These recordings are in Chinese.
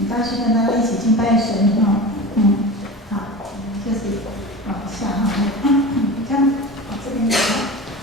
很高兴跟大家一起敬拜神哈。好，就是往下哈，这样这边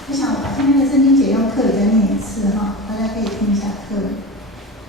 我想我把今天的圣经解用课语再念一次哈，大家可以听一下课语。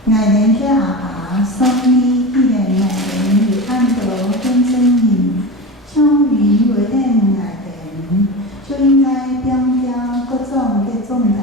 乃年嘅阿爸心呢啲人乃年如按到跟真言，相遇为人乃年，就应该标标各种嘅重担，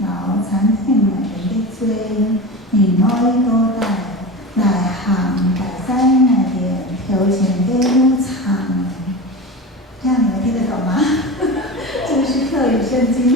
然后产生乃年嘅罪，原来多大。乃行摆在那点头前的路场，这样你们听得懂吗？这个是客语圣经，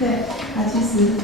对，其实，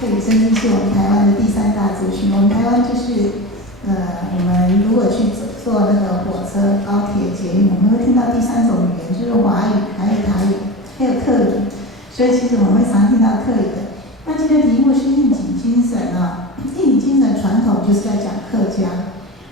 客语圣经是我们台湾的第3大族群。我们台湾就是，我们如果去坐那个火车、高铁、捷运，我们会听到第3种语言，就是华语，还有台语，还有客语，所以其实我们会常听到客语的。那今天的题目是应景精神啊。应景精神传统就是在讲客家，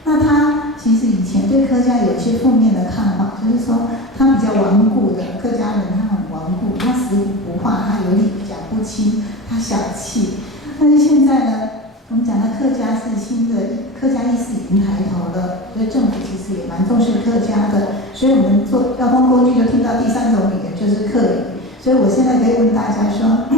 那他其实以前对客家有一些负面的看法，就是说他比较顽固的客家人，他很顽固，他死骨不化，他有理讲不清，他小气。但是现在呢，我们讲的客家是新的客家意识已经抬头了，所以政府其实也蛮重视客家的，所以我们做交通工具就听到第3种语言就是客语。所以我现在可以问大家说，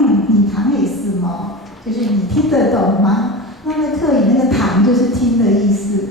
你堂也是吗？就是你听得懂吗？那个客语那个堂就是听的意思，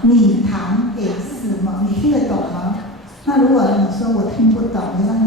你堂也是吗？你听得懂吗？那如果你说我听不懂，你说俺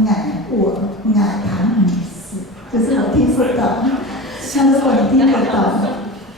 堂也是，就是我听不懂。那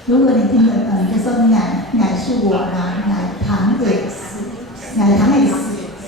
如果你听得懂，你就说俺是我嘛，俺堂也是，俺堂也是，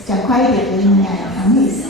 讲快一点就是俺堂也是，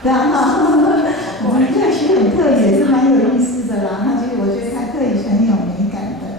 对啊哈。我们在学很客语也是蛮有意思的啦，其实我觉得他客语是很有美感的。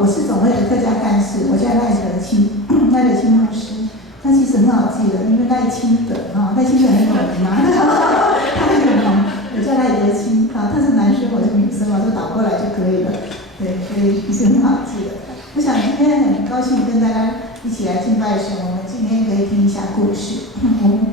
我是总会的客家干事，我叫赖德清牧师。他其实很好记的，因为赖清德赖清德很有名嘛，他很有名。我叫赖德清他是男生，我是女生就倒过来就可以了。对，所以是很好记的。我想今天很高兴跟大家一起来敬拜神，我们今天可以听一下故事。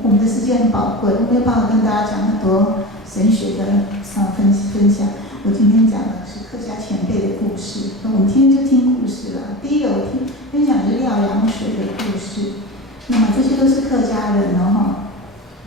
我们的时间很宝贵，我没有办法跟大家讲很多神学的分享。我今天讲的是客家前辈的故事，我们今天就听故事了。第一个我分享的是廖阳水的故事，那么这些都是客家人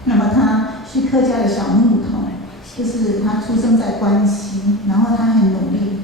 那么他是客家的小牧童，就是他出生在关西，然后他很努力，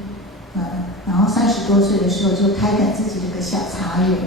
然后30多岁的时候就开垦自己的一个小茶园。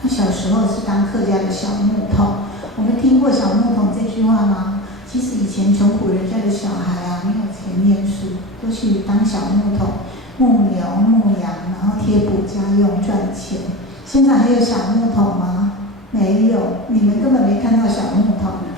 他小时候是当客家的小牧童，我们听过小牧童这句话吗？其实以前穷苦人家的小孩没有钱念书，都去当小牧童，牧牛牧羊，然后贴补家用赚钱。现在还有小牧童吗？没有，你们根本没看到小牧童。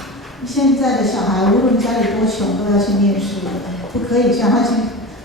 现在的小孩无论家里多穷，都要去念书的，不可以叫他去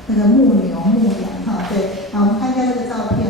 那个牧牛牧羊对。然后我们看一下这个照片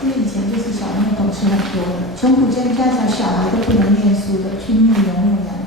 这个以前就是小牧童是很多的，穷苦家小孩都不能念书的，去牧牛牧羊。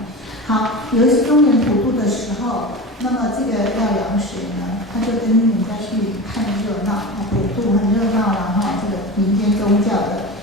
好，有一次中原普渡的时候，那么这个廖阳水呢，他就跟人家去看热闹，普渡很热闹了这个民间宗教的。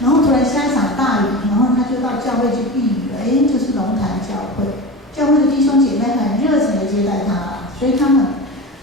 然后突然下一场大雨，然后他就到教会去避雨了，就是龙潭教会，教会的弟兄姐妹很热情的接待他，所以他们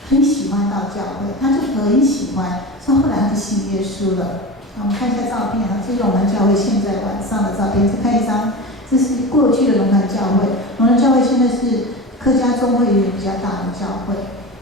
很喜欢到教会，他就很喜欢，所以后来他就信耶稣了。我们看一下照片这是龙潭教会现在晚上的照片，再看一张。这是过去的龙潭教会，龙潭教会现在是客家中会比较大的教会。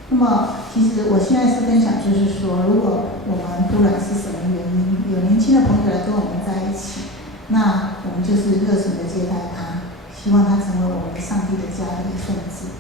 那么，其实我现在是分享，就是说，如果我们不管是什么原因，有年轻的朋友来跟我们在一起，那我们就是热情的接待他，希望他成为我们上帝的家的一份子。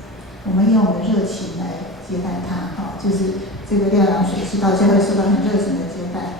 我们用我们的热情来接待他，就是这个廖阳水是到教会受到很热情的接待。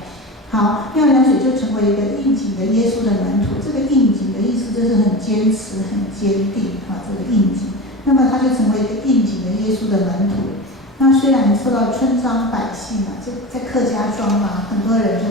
好，廖阳水就成为一个应景的耶稣的门徒。这个应景的意思就是很坚持、很坚定这个应景。那么他就成为一个应景的耶稣的门徒。那虽然受到村庄百姓在客家庄很多人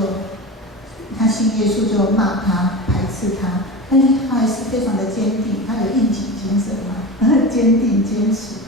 他信耶稣就骂他、排斥他，但是他还是非常的坚定，他有应景精神很坚定、坚持，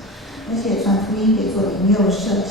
而且传福音给做灵幼社，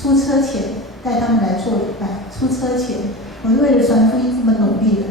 出车前带他们来做礼拜，出车前。我为了传福音这么努力的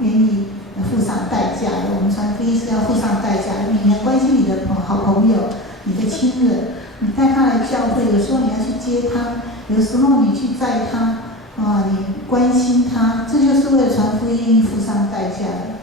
愿意付上代价的。我们传福音是要付上代价的。你要关心你的好朋友、你的亲人，你带他来教会，有时候你要去接他，有时候你去载他，你关心他，这就是为了传福音付上代价的。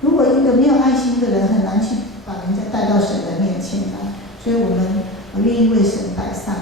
如果一个没有爱心的人，很难去把人家带到神的面前来。所以我愿意为神摆上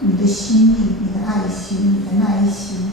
你的心意、你的爱心、你的耐心。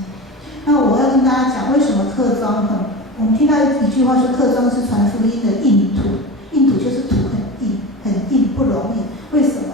那我要跟大家讲，为什么客庄我们听到一句话说，客庄是传福音的硬土，硬土就是土很硬，不容易。为什么？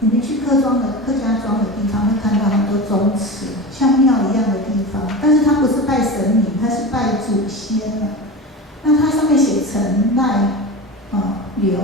你们去客家庄的地方会看到很多宗祠，像庙一样的地方，但是它不是拜神明，它是拜祖先的。那它上面写陈赖刘，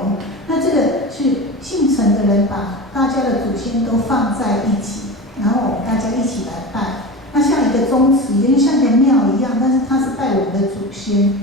那这个是姓陈的人把大家的祖先都放在一起，然后我们大家一起来拜。那像一个宗祠，也就像一个庙一样，但是它是拜我们的祖先。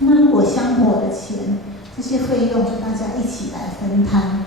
那如果香火的钱，这些费用就大家一起来分摊。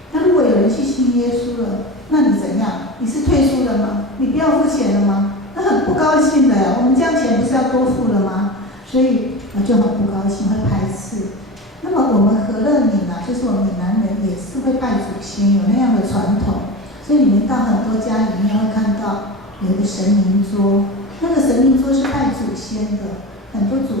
那如果有人去信耶稣了，那你怎样？你是退出了吗？你不要付钱了吗？那很不高兴的。我们这样钱不是要多付了吗？所以我就很不高兴，会排斥。那么我们和乐闽就是我们闽南人也是会拜祖先，有那样的传统。所以你们到很多家里面会看到有一个神明桌，那个神明桌是拜祖先的，很多祖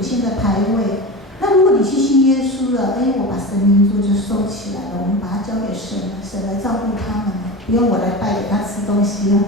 先的牌位。那如果你去信耶稣了，我把神明桌就收起来了，我们把它交给神了，神来照顾他们了，不用我来拜给他吃东西了，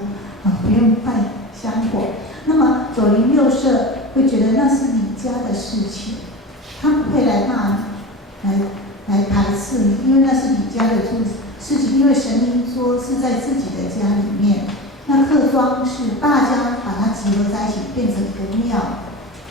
不用拜香火。那么左邻右舍会觉得那是你家的事情，他不会来骂你，来排斥你，因为那是你家的事情，因为神明桌是在自己的家里面，那客庄是大家把它集合在一起变成一个庙。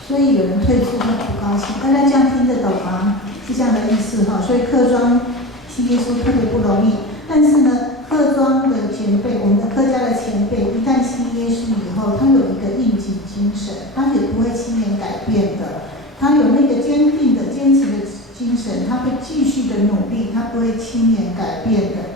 所以有人退出会不高兴，大家这样听得懂吗？是这样的意思所以客庄信耶稣特别不容易，但是呢，客庄的前辈，我们的客家的前辈，一旦信耶稣以后，他有一个应景精神，他也不会轻言改变的，他有那个坚定的坚持的精神，他会继续的努力，他不会轻言改变的。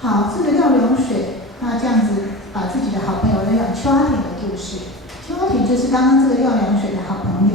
好，这个廖良水，他这样子把自己的好朋友来讲邱阿婷的故事。邱阿婷就是刚刚这个廖良水的好朋友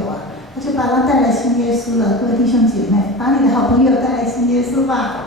他就把他带来信耶稣了。各位弟兄姐妹，把你的好朋友带来信耶稣吧。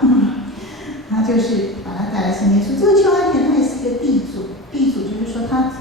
他就是把他带来信耶稣。这个邱阿婷他也是一个地主，地主就是说他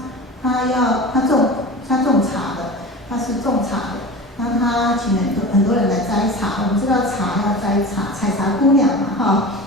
种茶的，他是种茶的。那他请很多人来摘茶，我们知道茶要摘茶，采茶姑娘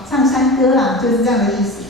唱山歌啦，就是这样的意思。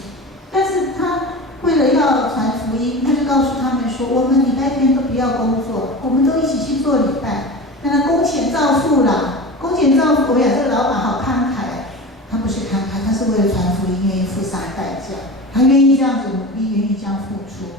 但是他为了要传福音，他就告诉他们说，我们礼拜天都不要工作，我们都一起去做礼拜，让他工钱照付啦，工钱照付呀。这个老板好慷慨他不是慷慨，他是为了传福音，愿意付上代价，他愿意这样子努力，愿意这样付出，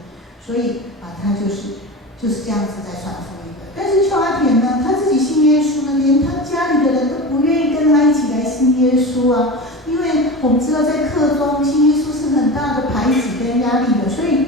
所以他就是这样子在传福音的。但是邱阿田呢，他自己信耶稣呢，连他家里的人都不愿意跟他一起来信耶稣因为我们知道在客庄信耶稣是很大的排挤跟压力的，所以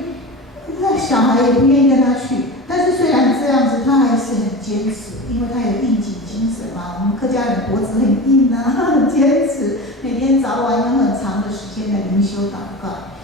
那小孩也不愿意跟他去。但是虽然这样子，他还是很坚持，因为他有应景精神嘛。我们客家人脖子很硬很坚持，每天早晚有很长的时间来灵修祷告。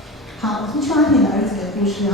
好，我是邱阿婷的儿子的故事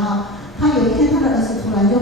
他有一天他的儿子突然就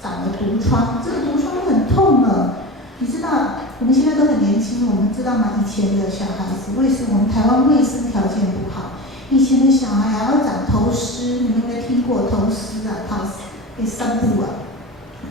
长了毒疮，这个毒疮很痛了。你知道我们现在都很年轻，我们知道吗？以前的小孩子为什么我们台湾卫生条件不好？以前的小孩要长头虱，你们有没有听过头虱被散布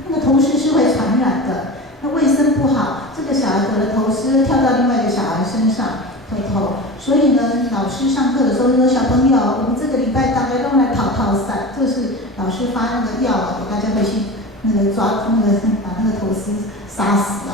那个头虱是会传染的，那卫生不好，这个小孩得了头虱，跳到另外一个小孩身上头。所以呢，老师上课的时候就说，小朋友，我们这个礼拜大家都来讨散，这是老师发那个药给大家回去抓把那个头虱杀死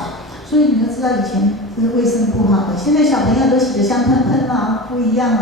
所以你就知道以前这个卫生不好的，现在小朋友都洗得香喷喷不一样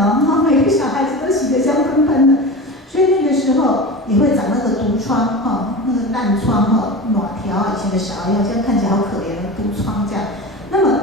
每个小孩子都洗得香喷喷的，所以那个时候也会长那个毒疮那个烂疮卵条以前的小孩这样看起来好可怜的毒疮这样。那么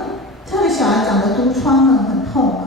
他的小孩长的毒疮呢很痛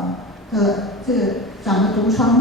这个长的毒疮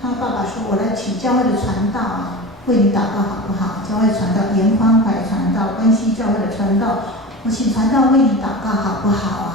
他爸爸说，我来请教会的传道为你祷告好不好？教会传道严宽怀传道，关西教会的传道，我请传道为你祷告好不好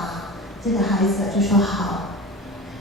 这个孩子就说好。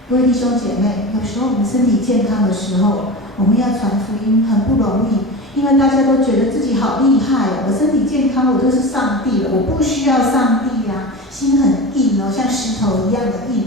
各位弟兄姐妹，有时候我们身体健康的时候，我们要传福音很不容易，因为大家都觉得自己好厉害我身体健康，我就是上帝了，我不需要上帝心很硬像石头一样的硬。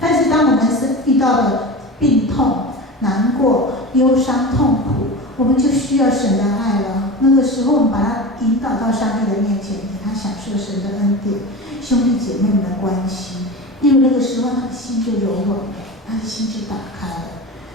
但是当我们是遇到了病痛、难过、忧伤、痛苦，我们就需要神的爱了。那个时候我们把他引导到上帝的面前，给他享受神的恩典，兄弟姐妹们的关系。因为那个时候他的心就柔软了，他的心就打开了。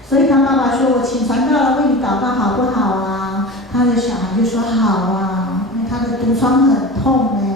所以他爸爸说：“我请传道来为你祷告好不好啊？”他的小孩就说：“好啊。”因为他的毒疮很痛呢。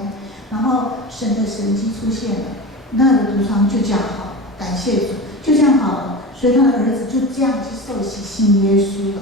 然后神的神迹出现了，那个毒疮就这样好，感谢主，就这样好了。所以他的儿子就这样去受洗信耶稣了。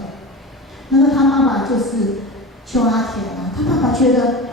那个他妈妈就是邱阿田啊，他爸爸觉得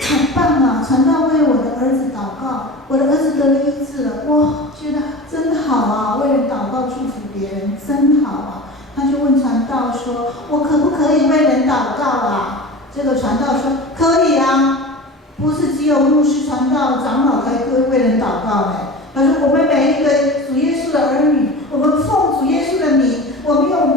好棒啊！传道为我的儿子祷告，我的儿子得了医治了，哇，觉得真好啊！为人祷告祝福别人真好啊！他就问传道说：“我可不可以为人祷告啊？”这个传道说：“可以啊，不是只有牧师传道、长老才可以为人祷告呢。”他说：“我们每一个主耶稣的儿女，我们奉主耶稣的名，我们用我们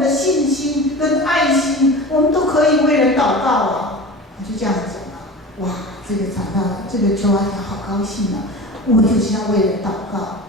的信心跟爱心，我们都可以为人祷告啊。”他就这样讲了。哇，这个传道，这个邱阿田好高兴啊！我就是要为人祷告。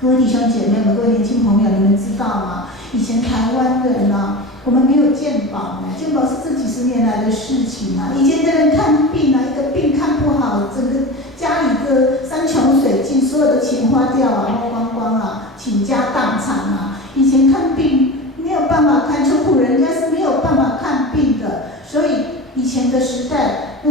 各位弟兄姐妹们，各位年轻朋友，你们知道吗？以前台湾人啊，我们没有健保呢，健保是这几十年来的事情啊。以前的人看病啊，一个病看不好，整个家里的山穷水尽，所有的钱花掉啊，花光光啊，倾家荡产啊。以前看病没有办法看，穷苦人家是没有办法看病的，所以以前的时代，那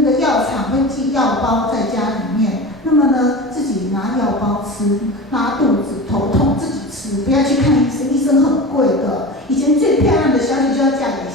个药厂会寄药包在家里面，那么呢，自己拿药包吃，拉肚子、头痛自己吃，不要去看医生，医生很贵的。以前最漂亮的小姐就要嫁给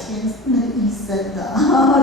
那个医生的，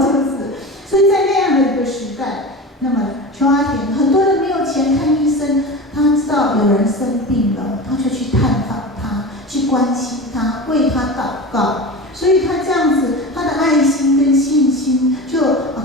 就是，所以在那样的一个时代，那么邱阿田很多人没有钱看医生，他知道有人生病了，他就去探访他，去关心他，为他祷告。所以他这样子，他的爱心跟信心就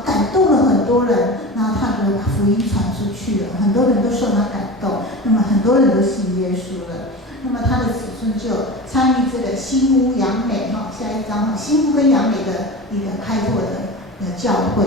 感动了很多人，然后他的福音传出去了，很多人都受他感动，那么很多人都信耶稣了。那么他的子孙就参与这个新屋杨美下一章新屋跟杨美的一个开拓的教会。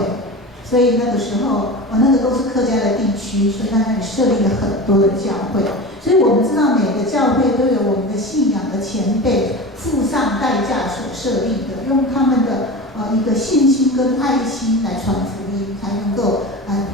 所以那个时候，那个都是客家的地区，所以他那里设立了很多的教会。所以我们知道每个教会都有我们的信仰的前辈付上代价所设立的，用他们的一个信心跟爱心来传福音，才能够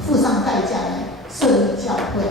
付上代价来设立教会。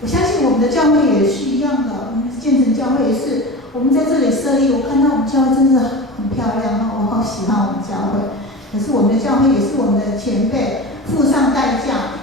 我相信我们的教会也是一样的，我们建成教会也是，我们在这里设立，我看到我们教会真是很漂亮，我好喜欢我们教会。可是我们的教会也是我们的前辈付上代价，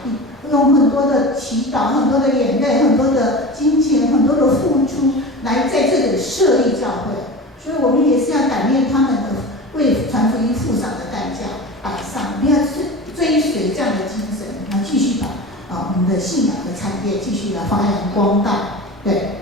用很多的祈祷、很多的眼泪、很多的金钱、很多的付出来在这里设立教会。所以我们也是要感念他们的为传福音付上的代价摆上，我们要追随这样的精神，然后继续把我们的信仰的产业继续的发扬光大。对，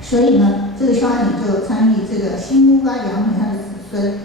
所以呢，这个邱阿田就参与这个新屋杨美他的子孙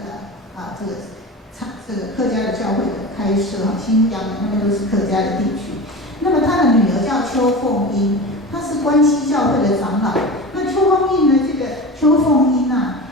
这个客家的教会的开设新屋杨美那边都是客家的地区。那么他的女儿叫邱凤英，她是关西教会的长老。那邱凤英呢，这个邱凤英啊，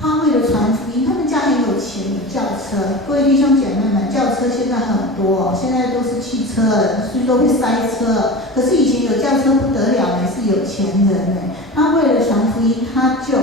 他为了传福音，他们家很有钱，有轿车。各位弟兄姐妹们，轿车现在很多，现在都是汽车，所以都会塞车。可是以前有轿车不得了呢，是有钱人呢。他为了传福音，他就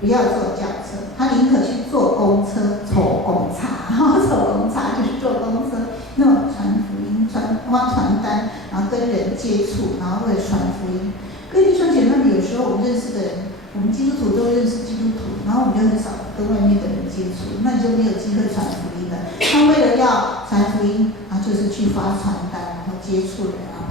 不要坐轿车，他宁可去坐公车、走公差，走公差就是坐公车，那种传福音、发传单，然后跟人接触，然后为了传福音。各位弟兄姐妹们，有时候我们认识的人，我们基督徒都认识基督徒，然后我们就很少跟外面的人接触，那你就没有机会传福音了。他为了要传福音，然后就是去发传单，然后接触人，然后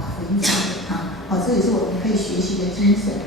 把福音传给他。这也是我们可以学习的精神。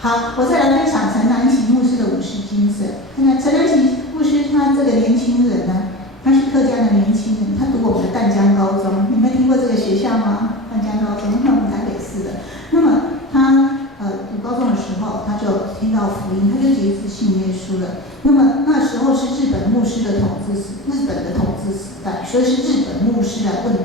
好，我再来分享陈南奇牧师的武士精神。那陈南奇牧师他这个年轻人呢，他是客家的年轻人，他读我们的淡江高中，你们听过这个学校吗？淡江高中，那我们台北市的。那么他读高中的时候，他就听到福音，他就决志信耶稣了。那么那时候是日本牧师的统治时代，所以是日本牧师来问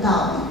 道理。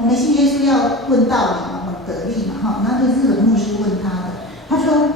我们信耶稣要问道理嘛，得力嘛，那就日本牧师问他的。他说，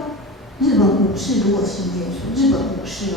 日本武士如果信耶稣，日本武士日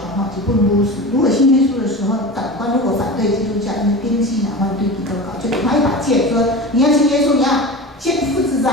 本武士如果信耶稣的时候，长官如果反对基督教，因为兵器两万对敌都搞，就给他一把剑，说你要信耶稣，你要切腹自杀；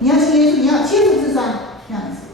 你要信耶稣，你要切腹自杀，这样子。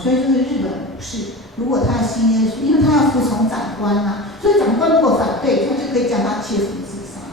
所以这个日本武士，如果他要信耶稣，因为他要服从长官所以长官如果反对，他就可以将他切腹自杀。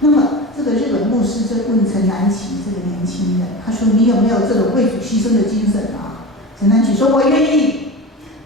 那么这个日本牧师就问陈南旗这个年轻人，他说：“你有没有这种为主牺牲的精神啊？”陈南旗说：“我愿意。”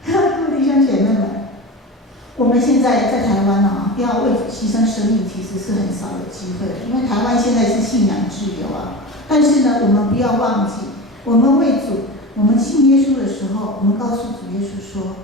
各位弟兄姐妹们，我们现在在台湾啊，要为主牺牲生命，其实是很少有机会的，因为台湾现在是信仰自由啊。但是呢，我们不要忘记，我们为主，我们信耶稣的时候，我们告诉主耶稣说：“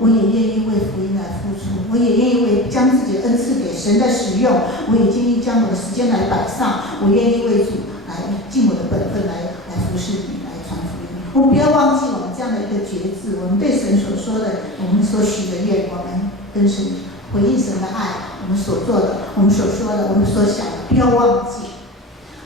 我也愿意为福音来付出，我也愿意为将自己的恩赐给神来使用，我也愿意将我的时间来摆上，我愿意为主来尽我的本分来服侍你，来传福音。”我们不要忘记我们这样的一个决志，我们对神所说的，我们所许的愿，我们跟神回应神的爱，我们所做的，我们所说的，我们所想的，不要忘记。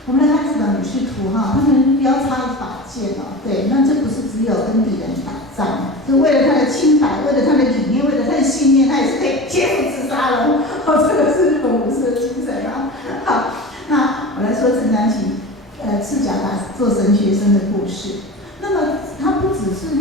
我们来看日本女士图哈，他们腰插一把剑哦，对，那这不是只有跟敌人打仗，是为了他的清白，为了他的理念，为了他的信念，他也是可以切腹自杀了。哦，这个是日本武士的精神啊。好，那我来说陈南旗赤脚打做神学生的故事。那么他不只是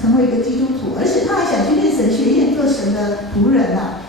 成为一个基督徒，而且他还想去念神学院做神的仆人啊。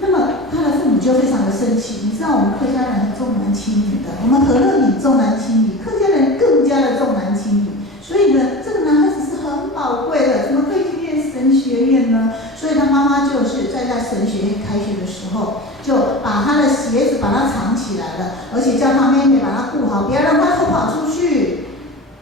那么他的父母就非常的生气，你知道我们客家人很重男轻女的，我们和乐里重男轻女，客家人更加的重男轻女，所以呢，这个男孩子是很宝贵的，怎么可以去念神学院呢？所以他妈妈就是在神学院开学的时候，就把他的鞋子把它藏起来了，而且叫他妹妹把他顾好，不要让他偷跑出去。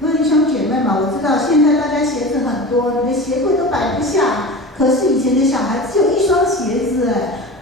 各位弟兄姐妹们，我知道现在大家鞋子很多，你的鞋柜都摆不下，可是以前的小孩只有一双鞋子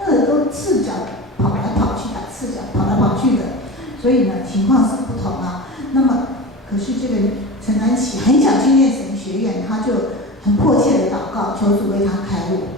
那都赤脚跑来跑去，打赤脚跑来跑去的，所以呢情况是不同啊。那么，可是这个陈南旗很想去念神学院，他就很迫切的祷告，求主为他开路。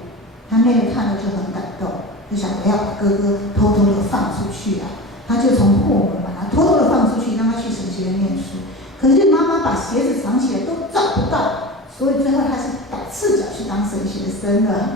他妹妹看了就很感动，就想我要把哥哥偷偷的放出去啊。他就从后门把他偷偷的放出去，让他去神学院念书。可是妈妈把鞋子藏起来都找不到，所以最后他是打赤脚去当神学生的。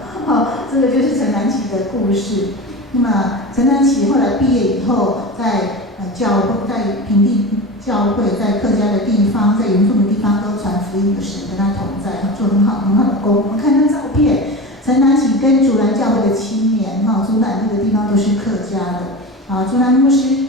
这个就是陈南旗的故事。那么陈南旗后来毕业以后，在教会、在平地教会、在客家的地方、在原住民的地方都传福音的神跟他同在，做很好的工。我们看那照片，陈南旗跟竹南教会的青年，竹南这个地方都是客家的。竹南牧师。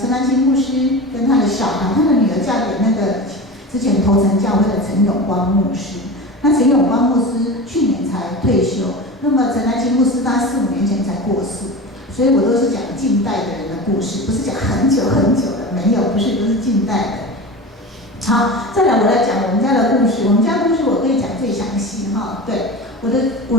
陈南旗牧师跟他的小孩，他的女儿嫁给那个之前头城教会的陈永光牧师。那陈永光牧师去年才退休，那么陈南旗牧师他4、5年前才过世，所以我都是讲近代的人的故事，不是讲很久很久的，没有，不是，都是近代的。好，再来我来讲我们家的故事。我们家的故事我可以讲最详细哈。对，我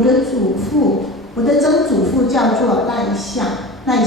的祖父，我的曾祖父叫做赖相。赖港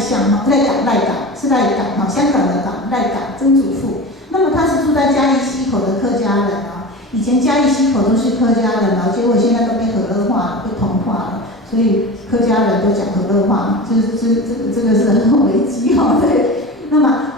是赖港哈，香港的港，赖港曾祖父。那么他是住在嘉义溪口的客家人啊。以前嘉义溪口都是客家人啊，结果现在都被河乐化了，被同化了，所以客家人都讲河乐话，这个是很危机哈。对，那么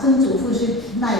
曾祖父是赖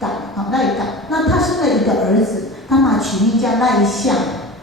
港，赖港。那他生了一个儿子，他把取名叫赖相，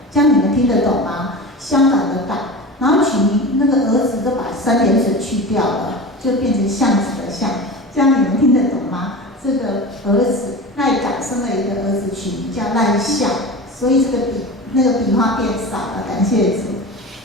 这样你们听得懂吗？香港的港。然后取名那个儿子都把3点水去掉了，就变成巷子的巷，这样你们听得懂吗？这个儿子赖港生了一个儿子，取名叫赖相，所以这个笔画变少了，感谢主。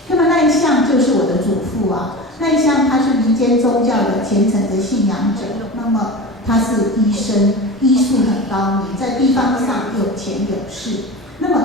那么赖相就是我的祖父啊，赖相他是民间宗教的虔诚的信仰者，那么他是医生，医术很高明，在地方上有钱有势。那么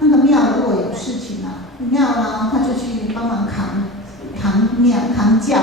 那个庙如果有事情庙呢，他就去帮忙扛轿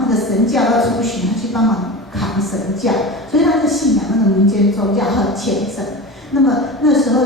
那个神轿要出巡，他去帮忙扛神轿，所以他是信仰那个民间宗教很虔诚。那么那时候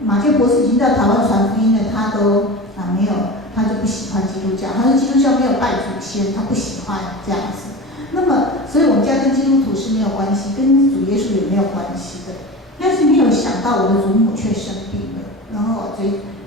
马偕博士已经到台湾传福音了，他都没有，他就不喜欢基督教，他说基督教没有拜祖先，他不喜欢这样子。那么所以我们家跟基督徒是没有关系，跟主耶稣也没有关系的。但是没有想到我的祖母却生病了，然后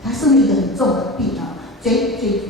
他生了一个很重的病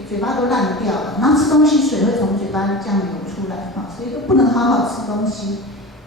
嘴巴都烂掉了，然后吃东西水会从嘴巴这样流出来所以都不能好好吃东西。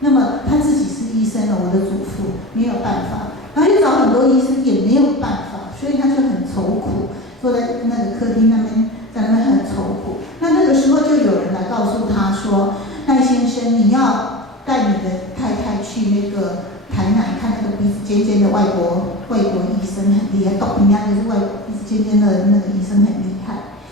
那么他自己是医生我的祖父没有办法，然后又找很多医生也没有办法，所以他就很愁苦，坐在那个客厅那边，在那边很愁苦。那个时候就有人来告诉他说：“赖先生，你要带你的太太去那个台南看那个鼻子尖尖的外国医生很厉害，懂人家就是外国鼻子尖尖的那个医生很厉害。”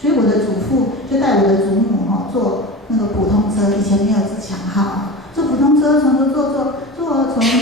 所以我的祖父就带我的祖母坐那个普通车，以前没有自强号，坐普通车从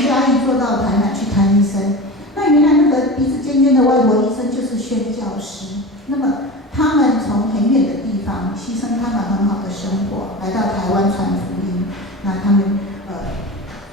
嘉义坐到台南去看医生。那原来那个鼻子尖尖的外国医生就是宣教师，那么他们从很远的地方牺牲他们很好的生活，来到台湾传福音。那他们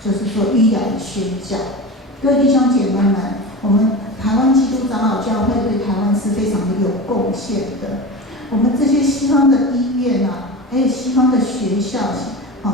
就是做医疗的宣教。各位弟兄姐妹们，我们台湾基督长老教会对台湾是非常的有贡献的。我们这些西方的医院还有西方的学校，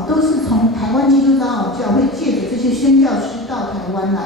都是从台湾基督长老教会借着这些宣教师到台湾来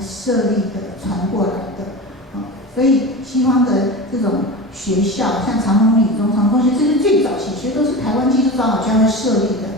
设立的、传过来的。所以西方的这种学校，像长荣理中、长丰学，这些最早期学都是台湾基督长老教会设立的。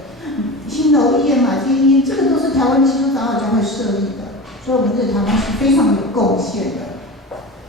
新楼医院、马街医院，这个都是台湾基督长老教会设立的。所以我们对台湾是非常有贡献的。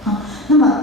好，那么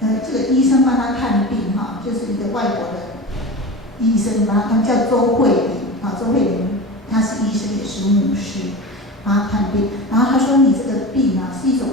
这个医生帮他看病就是一个外国的医生，帮他看，叫周慧玲周慧玲她是医生也是牧师，帮他看病。然后他说你这个病是一种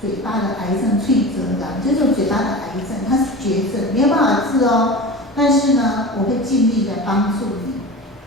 嘴巴的癌症，脆折的，这种嘴巴的癌症，它是绝症，没有办法治哦。但是呢，我会尽力的帮助你。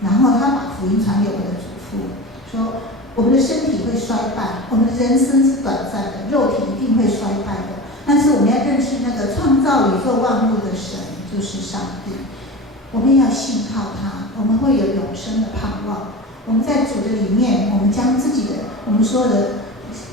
然后他把福音传给我的祖父，说我们的身体会衰败，我们的人生是短暂的，肉体一定会衰败的。但是我们要认识那个创造宇宙万物的神，就是上帝。我们要信靠他，我们会有永生的盼望。我们在主的里面，我们将自己的我们所有的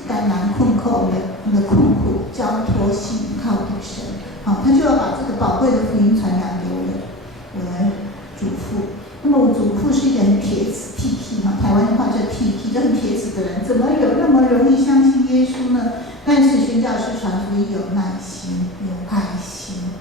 艰难困苦，我们的困苦交托信靠给神。他就要把这个宝贵的福音传扬给我的祖父。那么我祖父是一个很铁齿 T 台湾话叫 T， 就很铁齿的人，怎么有那么容易相信耶稣呢？但是宣教师传福音有耐心，有爱心，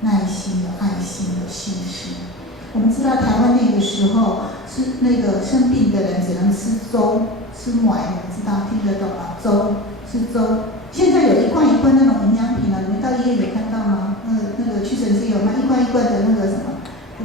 耐心、有爱心、有信心。我们知道台湾那个时候是那个生病的人只能吃粥、吃糜，你知道听得懂吗？粥吃粥。现在有一罐一罐那种营养品你们到医院有看到吗？那个屈臣氏有卖一罐一罐的那个什么？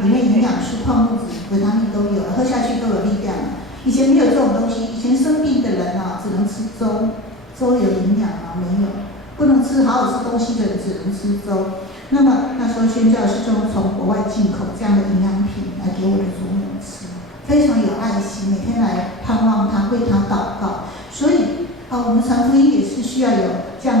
里面营养素、矿物质、维他命都有了，喝下去都有力量了。以前没有这种东西，以前生病的人只能吃粥，粥有营养吗？没有，不能吃好好吃东西的人只能吃粥。那么那时候宣教师就从国外进口这样的营养品来给我的祖母吃，非常有爱心，每天来盼望他，为他祷告。所以我们传福音也是需要有这样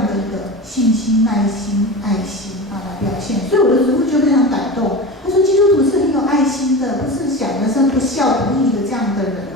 的一个信心、耐心、爱心来表现。所以我的祖父就非常感动。他说基督徒是很有爱心的，不是想的是不孝不义的这样的人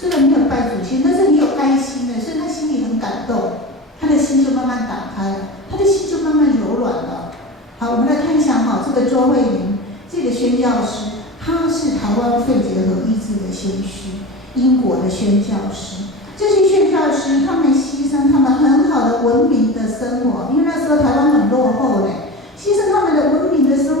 虽然没有拜祖先，但是很有爱心的，所以他心里很感动，他的心就慢慢打开了，他的心就慢慢柔软了。好，我们来看一下这个周慧玲这个宣教师，他是台湾肺结核医治的先驱，英国的宣教师。这些宣教师他们牺牲他们很好的文明的生活，因为那时候台湾很落后牺牲他们的文明的生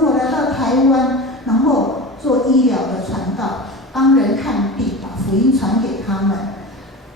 活来到台湾，然后做医疗的传道，帮人看病，把福音传给他们。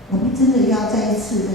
我们真的要再一次的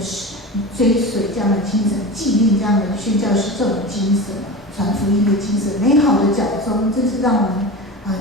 追随这样的精神，纪念这样的宣教师这种精神，传福音的精神，美好的脚踪，真是让我们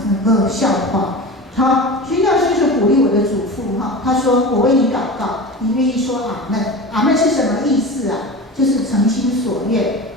能够效法。好，宣教师就鼓励我的祖父他说：“我为你祷告，你愿意说阿们？阿们是什么意思就是诚心所愿。”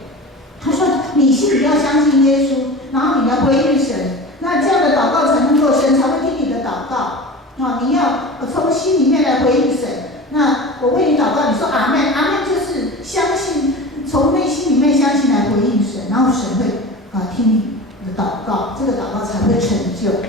他说：“你心里要相信耶稣，然后你要回应神，那这样的祷告才能够神才会听你的祷告你要从心里面来回应神。那我为你祷告，你说阿们，阿们就是相信，从内心里面相信来回应神，然后神会听你的祷告，这个祷告才会成就。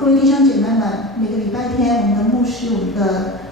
各位弟兄姐妹们，每个礼拜天我们的牧师、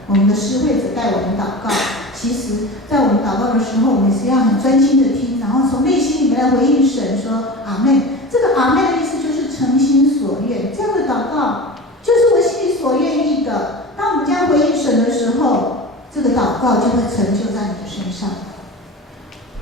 我们的施会者带我们祷告。其实，在我们祷告的时候，我们是要很专心的听，然后从内心里面来回应神，说阿们。这个阿们的意思就是诚心所愿，这样的祷告就是我心里所愿意的。当我们这样回应神的时候，这个祷告就会成就在你的身上，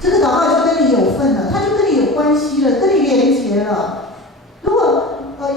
这个祷告就跟你有份了，它就跟你有关系了，跟你连结了。如果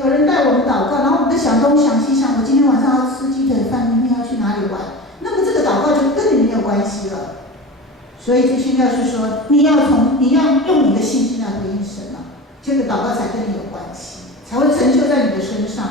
有人带我们祷告，然后我们在想东想西，想我今天晚上要吃鸡腿饭，明天要去哪里玩，那么这个祷告就跟你没有关系了。所以这宣教师说，你要用你的信心来回应神这个祷告才跟你有关系，才会成就在你的身上。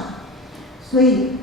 所以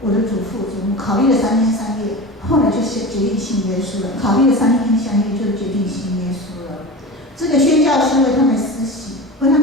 我的祖父祖母考虑了3天3夜，后来就决定信耶稣了。考虑了3天3夜，就决定信耶稣了。这个宣教师为他们施洗，为他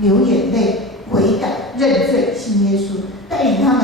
流眼泪悔改认罪信耶稣，带领他们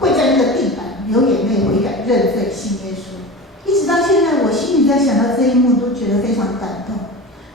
跪在那个地板流眼泪悔改认罪信耶稣。一直到现在，我心里在想到这一幕，都觉得非常感动。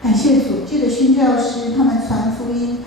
感谢主，借着宣教师他们传福音，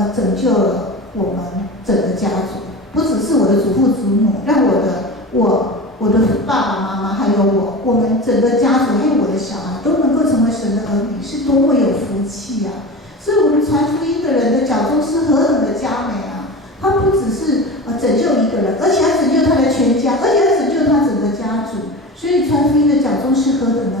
拯救了我们整个家族，不只是我的祖父祖母，让我的爸爸妈妈还有我们整个家族还有我的小孩都能够成为神的儿女，是多么有福气啊！所以，我们传福音的人的脚中是何等的佳美啊！他不只是拯救一个人，而且还拯救他的全家，而且还拯救他整个家族。所以，传福音的脚中是何等的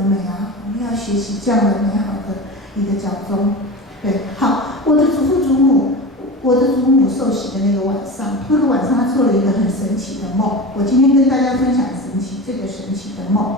美啊！我们要学习这样的美好的一个脚中。对，好，我的祖父祖母。我的祖母受洗的那个晚上，她做了一个很神奇的梦。我今天跟大家分享这个神奇的梦。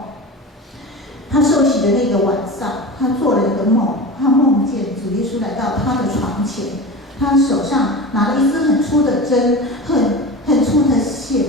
她受洗的那个晚上，她做了一个梦，她梦见主耶稣来到她的床前，她手上拿了一支很粗的针，很粗的线。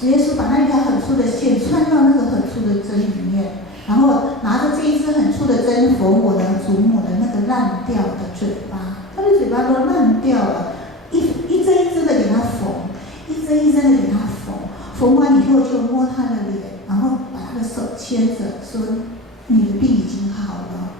主耶稣把那条很粗的线穿到那个很粗的针里面，然后拿着这一支很粗的针缝我的祖母的那个烂掉的嘴巴。他的嘴巴都烂掉了，一针一针的给他缝，一针一针的给他缝。缝完以后就摸他的脸，然后把他的手牵着，说：“你的病已经好了。”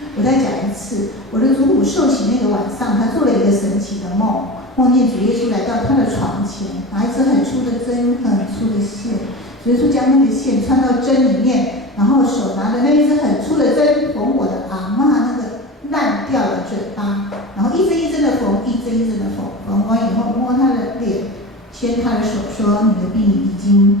我再讲一次，我的祖母受洗那个晚上，她做了一个神奇的梦，梦见主耶稣来到她的床前，拿一支很粗的针，很粗的线。主耶稣将那个线穿到针里面，然后手拿着那一支很粗的针缝我的阿嬷那个烂掉的嘴巴，然后一针一针的缝，一针一针的缝，缝完以后摸他的脸，牵他的手，说：“你的病已经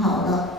好了。”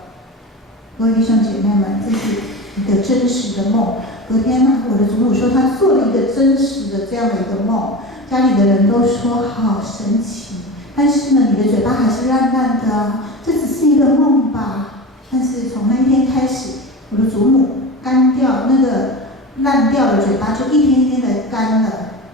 各位弟兄姐妹们，这是一个真实的梦。隔天呢，我的祖母说她做了一个真实的这样的一个梦，家里的人都说好神奇。但是呢，你的嘴巴还是烂烂的啊，这只是一个梦吧。但是从那一天开始，我的祖母干掉那个烂掉的嘴巴就一天一天的干了，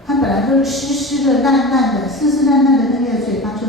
它本来都湿湿的、烂烂的、湿湿烂烂的那个嘴巴就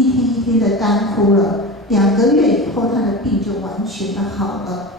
一天一天的干枯了。2个月以后，他的病就完全的好了。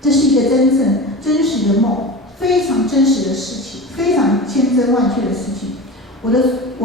这是一个真正真实的梦，非常真实的事情，非常千真万确的事情。我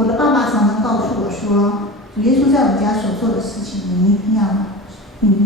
的爸爸常常告诉我说，主耶稣在我们家所做的事情，你一定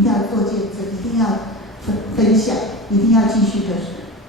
要做见证，一定要分享，一定要继续的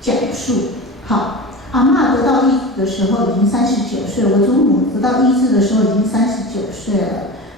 讲述。好，阿嬷得到医治的时候已经39岁，我祖母得到医治的时候已经39岁了。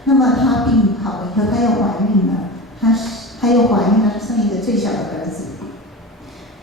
那么她病好了以后，她又怀孕了，她又怀孕了，生一个最小的儿子。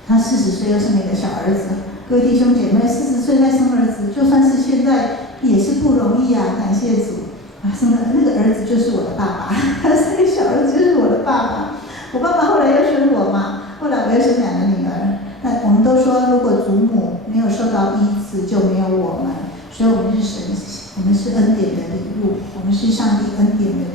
她40岁又生了一个小儿子。各位弟兄姐妹，40岁再生儿子，就算是现在也是不容易啊！感谢主啊，生的那个儿子就是我的爸爸，他生个小儿子就是我的爸爸。我爸爸后来又生我嘛，后来我又生2个女儿。那我们都说，如果祖母没有受到医治，就没有我们。所以我们是恩典的礼物，我们是上帝恩典的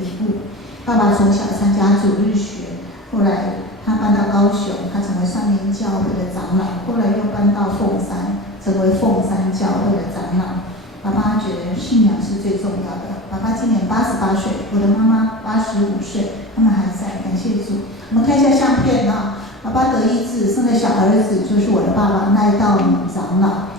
礼物。爸爸从小参加主日学，后来他搬到高雄，他成为上林教会的长老，后来又搬到凤山，成为凤山教会的长老。爸爸觉得信仰是最重要的。爸爸今年88岁，我的妈妈85岁，他们还在，感谢主。我们看一下相片啊，爸爸得医治，生的小儿子就是我的爸爸赖道敏长老。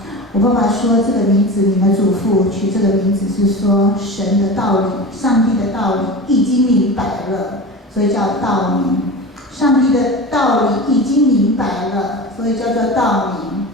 我爸爸说这个名字，你的祖父取这个名字是说神的道理、上帝的道理已经明白了，所以叫道明。上帝的道理已经明白了，所以叫做道明。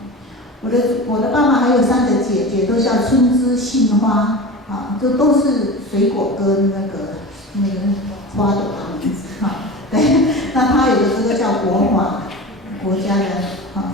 我的爸爸还有3个姐姐，都叫春枝、杏花啊，这都是水果跟那个花朵的名字哈。对，那他有个哥哥叫国华，国家的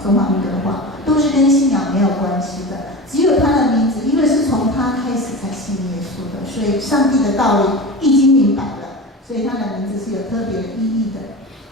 中华民国的话，都是跟信仰没有关系的。只有他的名字，因为是从他开始才信耶稣的，所以上帝的道理已经明白了，所以他的名字是有特别的意义的。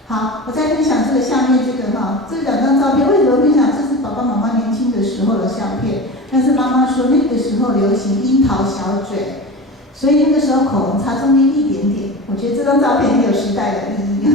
好，我再分享这个下面这个这2张照片，为什么分享？这是爸爸妈妈年轻的时候的相片，但是妈妈说那个时候流行樱桃小嘴，所以那个时候口红擦中间一点点。我觉得这张照片很有时代的意义。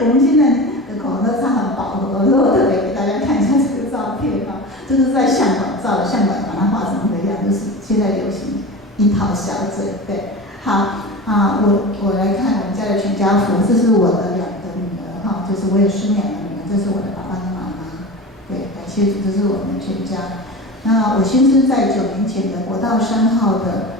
我们现在的口红都擦很饱和，我特别给大家看一下这个照片这是在相馆照的，相馆把它画成这个样，就是现在流行樱桃小嘴。对，好我来看我们家的全家福，这是我的2个女儿就是我有生2个女儿，这是我的爸爸的妈妈。对，感谢主，这是我们全家。那我先生在9年前的国道3号的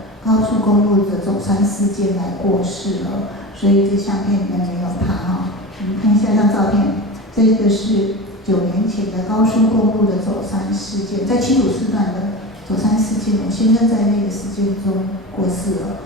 高速公路的走山事件来过世了，所以这相片里面没有他哈。我们看下一张照片，这个是9年前的高速公路的走山事件，在七堵四段的走山事件，我先生在那个事件中过世了，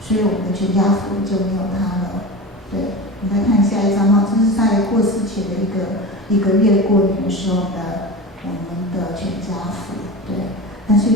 所以我们的全家福就没有他了。对，你再看下一张哈，这是在过世前的一个月过年的时候的我们的全家福。对，但是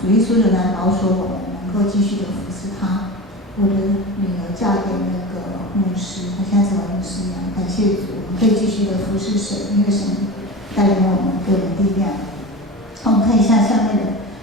主耶稣仍然保守我们能够继续的服侍他。我的女儿嫁给那个牧师，她现在成为牧师一样，感谢主，我们可以继续的服侍神，因为神带领我们，给我们力量。好，我们看一下下面的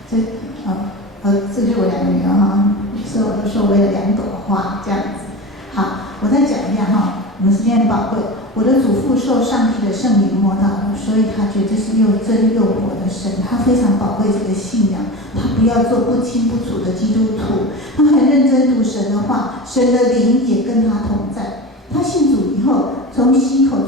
这就是我2个女儿哈，所以我都说我有2朵花这样子。好，我再讲一下哈，我们时间很宝贵。我的祖父受上帝的圣灵摸到了，所以他觉得这是又真又活的神，他非常宝贵这个信仰，他不要做不清不楚的基督徒，他很认真读神的话，神的灵也跟他同在。他信主以后，从溪口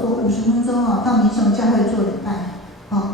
坐50分钟到民雄教会做礼拜，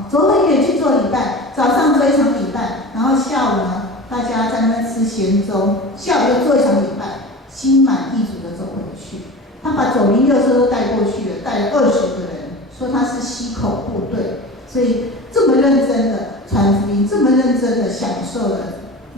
走很远去做礼拜，早上做一场礼拜，然后下午呢，大家在那边吃咸粥，下午又做一场礼拜，心满意足的走回去。他把左邻右舍都带过去了，带了20个人，说他是溪口部队，所以这么认真的传福音，这么认真的享受了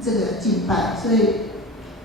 这个敬拜，所以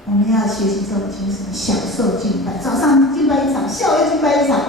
我们要学习这种精神，享受敬拜。早上敬拜一场，下午又敬拜一场，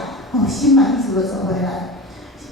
心满意足的走回来。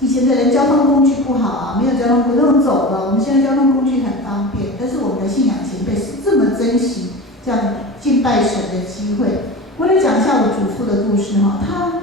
以前的人交通工具不好啊，没有交通工具都走了，我们现在交通工具很方便，但是我们的信仰前辈是这么珍惜这样敬拜神的机会。我来讲一下我祖父的故事哈，他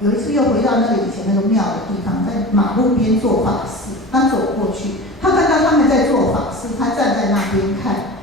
有一次又回到那个以前那个庙的地方，在马路边做法事，他走过去，他看到他们在做法事，他站在那边看，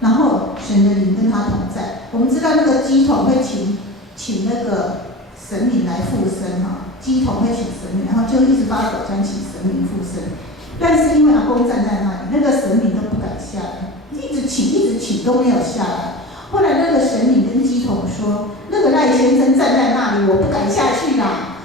然后神的灵跟他同在。我们知道那个乩童会请那个神明来附身哈，乩童会请神明，然后就一直发手枪请神明附身，但是因为阿公站在那里，那个神明都不敢下来，一直请都没有下来。后来那个神明跟乩童说，那个赖先生站在那里，我不敢下去啦，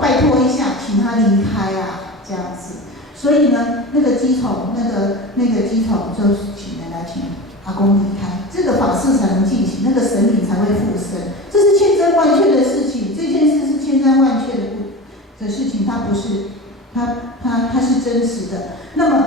拜托一下，请他离开啊，这样子。所以呢，那个乩童就请人来请阿公离开，这个法事才能进行，那个神明才会附身。这是千真万确的事情，这件事是千真万确的事情，它不是，它是真实的。那么，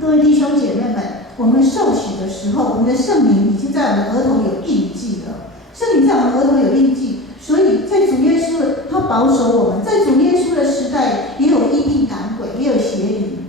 各位弟兄姐妹们，我们受洗的时候，我们的圣灵已经在我们额头有印记了。圣灵在我们额头有印记，所以在主耶稣他保守我们，在主耶稣的时代也有疫病赶鬼，也有邪灵，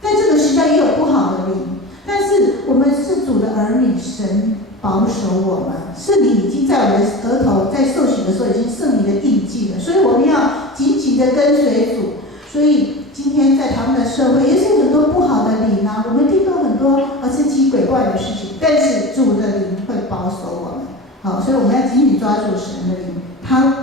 在这个时代也有不好的灵。但是我们是主的儿女，神保守我们，圣灵已经在我们的额头，在受洗的时候已经圣灵的印记了，所以我们要紧紧的跟随主。所以今天在台湾的社会也是有很多不好的灵啊，我们听到很多神奇鬼怪的事情，但是主的灵会保守我们。好，所以我们要紧紧抓住神的灵，他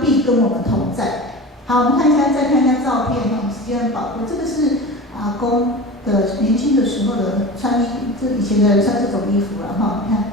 必跟我们同在。好，我们再看一下照片哈，时间很宝贵。这个是阿公的年轻的时候的穿衣，这以前的人穿这种衣服了哈。你看，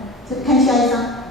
看下一张，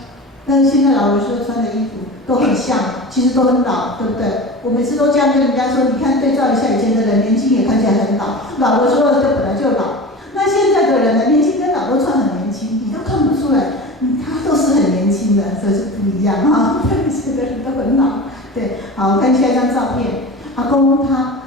但是现在老人说穿的衣服都很像，其实都很老，对不对？我每次都这样跟人家说，你看对照一下，以前的人年轻也看起来很老，老的说的就本来就老。那现在的人呢，年轻跟老都穿很年轻，你都看不出来。他都是很年轻的，这是不一样哈。现在人都很老，对。好，看下一张照片。阿公他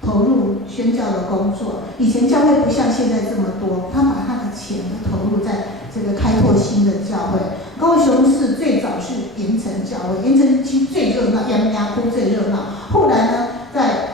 投入宣教的工作，以前教会不像现在这么多，他把他的钱都投入在这个开拓新的教会。高雄市最早是盐城教会，盐城区最热闹，杨窟最热闹。后来呢，在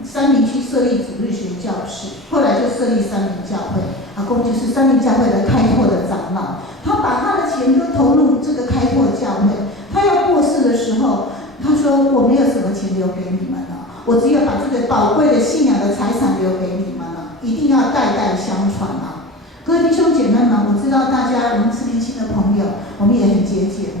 三民区设立主日学教室，后来就设立三民教会。阿公就是三民教会的开拓的长老，他把他的钱都投入这个开拓教会。他要过世的时候，他说：“我没有什么钱留给你们了，我只有把这个宝贵的信仰的财产留给你们了，一定要代代相传啊！”各位弟兄姐妹们，我知道大家我们是年轻的朋友，我们也很节俭，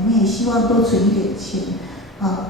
我们也希望多存一点钱。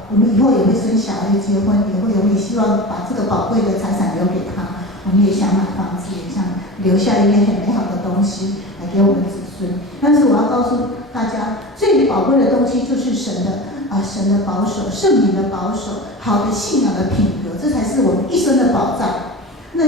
我们以后也会生小孩、结婚，我们也希望把这个宝贵的财产留给他。我们也想买房子，也想留下一些很美好的东西来给我们子孙。但是我要告诉大家，最宝贵的东西就是神的保守，圣灵的保守，好的信仰的品格，这才是我们一生的保障。那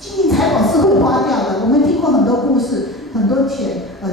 金银财宝是会花掉的，我们听过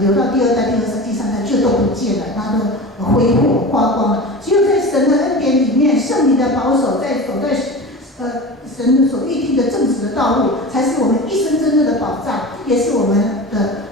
留到第二代、第二代、第三代就都不见了，它都挥霍花光了。只有在神的恩典里面，圣灵的保守，在走在神的所预定的正直的道路，才是我们一生真正的保障，也是我们的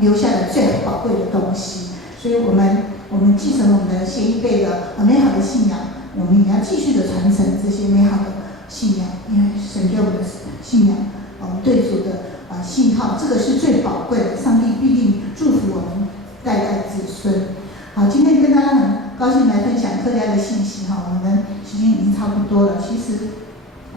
留下的最宝贵的东西。所以我们继承我们的先一辈的美好的信仰，我们也要继续的传承这些美好的信仰，因为神给我们的信仰，我们对主的信号，这个是最宝贵的，上帝必定祝福我们代代子孙。好，今天跟大家很高兴来分享客家的信息哈，我们时间已经差不多了。其实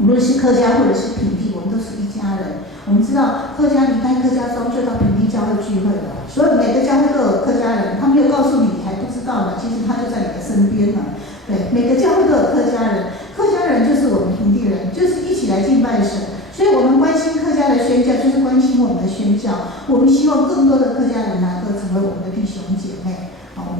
无论是客家或者是平地，我们都是一家人。我们知道客家离开客家庄就到平地教会聚会了，所以每个教会都有客家人，他没有告诉你，你还不知道呢，其实他就在你的身边呢。对，每个教会都有客家人，客家人就是我们平地人，就是一起来敬拜神。所以我们关心客家的宣教，就是关心我们的宣教。我们希望更多的客家人能够成为我们的弟兄姐妹。我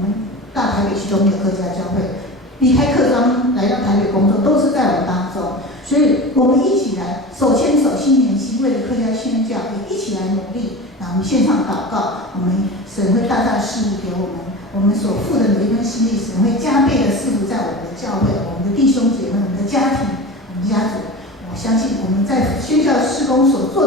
们大台北区都没有客家教会，离开客庄来到台北工作，都是在我们当中。所以我们一起来手牵手，心连心，为了客家宣教，也一起来努力。我们线上祷告，我们神会大大赐福给我们。我们所付的每一份心力，神会加倍的赐福在我们的教会、我们的弟兄姐妹、我们的家庭、我们家族。我相信我们在宣教事工所做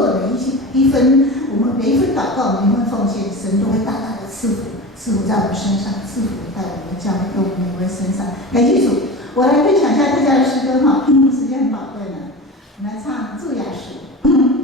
的每一分，我们每一份祷告、每一份奉献，神都会大大的赐福在我们身上，赐福在我们的教会跟我们每位身上。感谢主，我来分享一下大家的诗歌哈，时间很宝贵呢。我们来唱《祝雅书》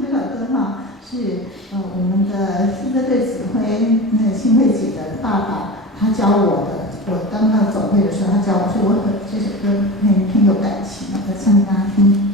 这首歌哈，是我们的诗歌队指挥新慧姐的爸爸他教我的。我刚到总会的时候，他教我，所以我和这首歌很有感情，我来唱给大家听。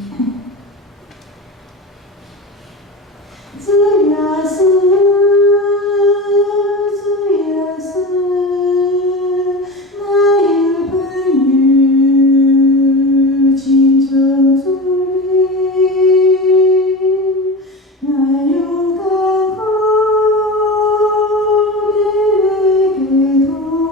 祝雅书。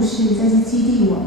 故事，再次激励我们。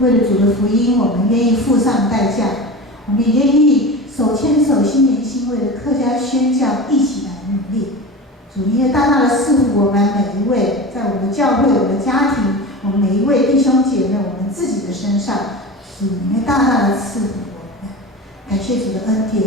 为了主的福音，我们愿意付上代价，我们也愿意手牵手、心连心，为了客家宣教一起来努力。主，你也大大的赐福我们每一位，在我们的教会、我们的家庭、我们每一位弟兄姐妹、我们自己的身上，主，你也大大的赐福我们。感谢主的恩典，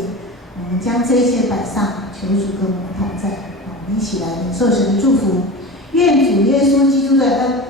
我们将这一切摆上，求主跟我们同在。我们一起来领受神的祝福。愿主耶稣基督的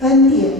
恩典、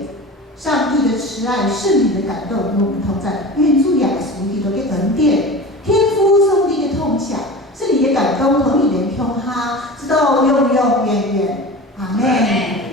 上帝的慈爱、圣灵的感动与我们同在。愿主耶稣基督的恩典、天父上帝的同享、圣灵的感动和你的同哈，直到永永远远。阿门。